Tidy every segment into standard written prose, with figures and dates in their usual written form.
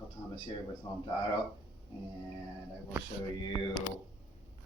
Michael Thomas here with Home to Auto, and I will show you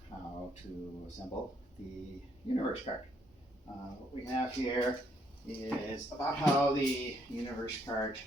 how to assemble the Universe cart. What we have here is about how the Universe cart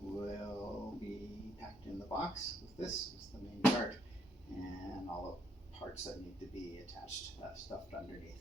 will be packed in the box. With this is the main cart and all the parts that need to be attached, stuffed underneath.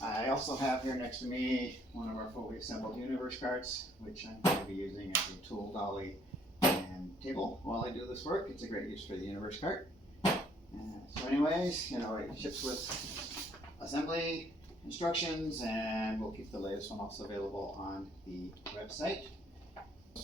I also have here next to me one of our fully assembled Universe carts, which I'm going to be using as a tool dolly and table while I do this work. It's a great use for the Universe cart. So anyways, it ships with assembly instructions, and we'll keep the latest one also available on the website.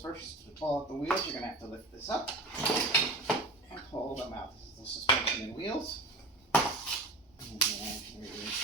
First, to pull out the wheels, you're going to have to lift this up and pull them out. This is the suspension and wheels. And then here is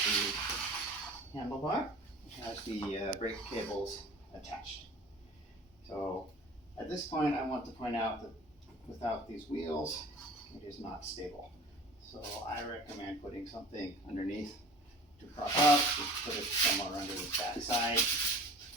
the handlebar, which has the brake cables attached. So at this point, I want to point out that without these wheels, it is not stable. So I recommend putting something underneath to prop up. Just put it somewhere under the back side,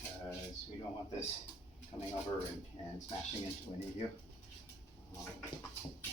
because we don't want this coming over and smashing into any of you.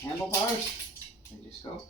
Handlebars, they just go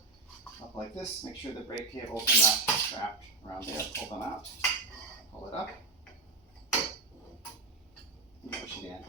up like this. Make sure the brake cables are not trapped around there. Pull them out, pull it up, and push it in.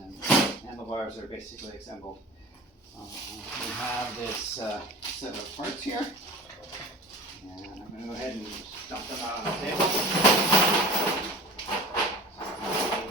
And handlebars are basically assembled. We have this set of parts here, and I'm going to go ahead and dump them out on the table. So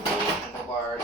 the handlebars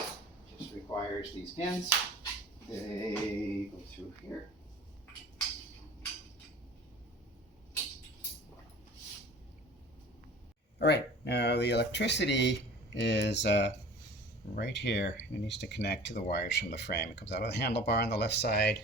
just requires these pins. They go through here. All right, now the electricity is right here. It needs to connect to the wires from the frame. It comes out of the handlebar on the left side,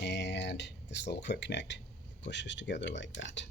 and this little quick connect pushes together like that.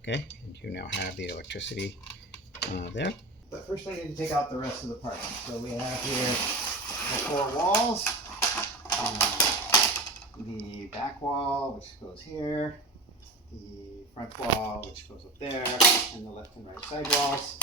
Okay, and you now have the electricity there. But first I need to take out the rest of the parts. So we have here the four walls, the back wall, which goes here, the front wall, which goes up there, and the left and right side walls.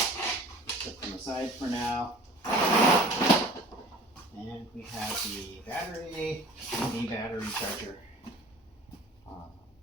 Just put them aside for now. And we have the battery and the battery charger.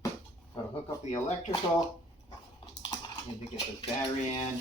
Got to hook up the electrical. Need to get this battery in.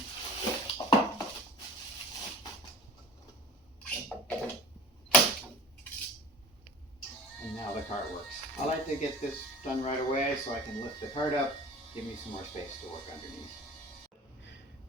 And now the cart works. I like to get this done right away so I can lift the cart up, give me some more space to work underneath.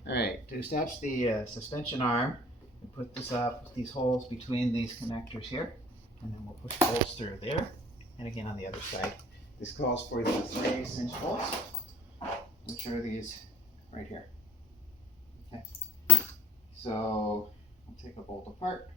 Alright, to attach the suspension arm, we put this up with these holes between these connectors here, and then we'll push bolts through there, and again on the other side. This calls for the 3/8 inch bolts, which are these right here. Okay, so I'll take a bolt apart,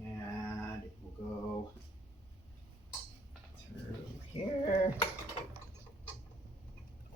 and it will go through here,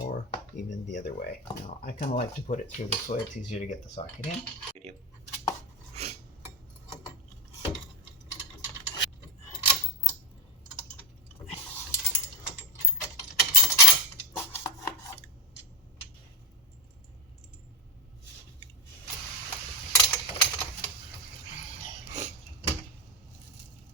or even the other way. Now, I kind of like to put it through this way. It's easier to get the socket in.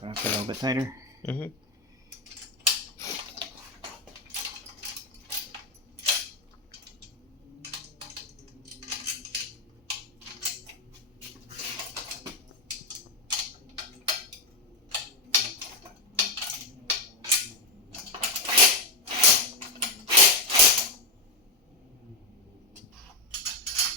Put it a little bit tighter. Mm-hmm.